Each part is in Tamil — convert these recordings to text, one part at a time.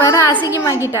பாரு அசிங்கமாக்கிட்ட.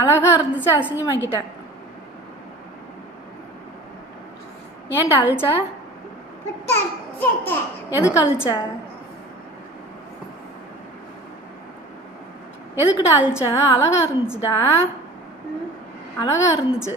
அழகா இருந்துச்சு, அசிங்கமாக்கிட்ட. ஏன்டா அழிச்ச? எதுக்கு அழிச்ச? எதுக்குடா அழிச்ச? அழகா இருந்துச்சுடா, அழகா இருந்துச்சு.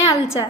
ஏன் அழிச்ச?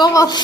கோபம்.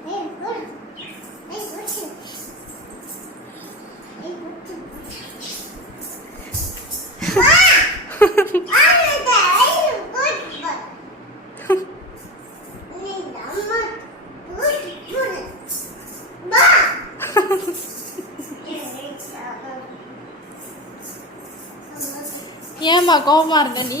ஏன்பா கோபமா இருக்க நீ?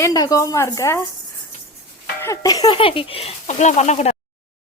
ஏன்டா கோபமா இருக்க? அப்படிலாம் பண்ணக்கூடாது.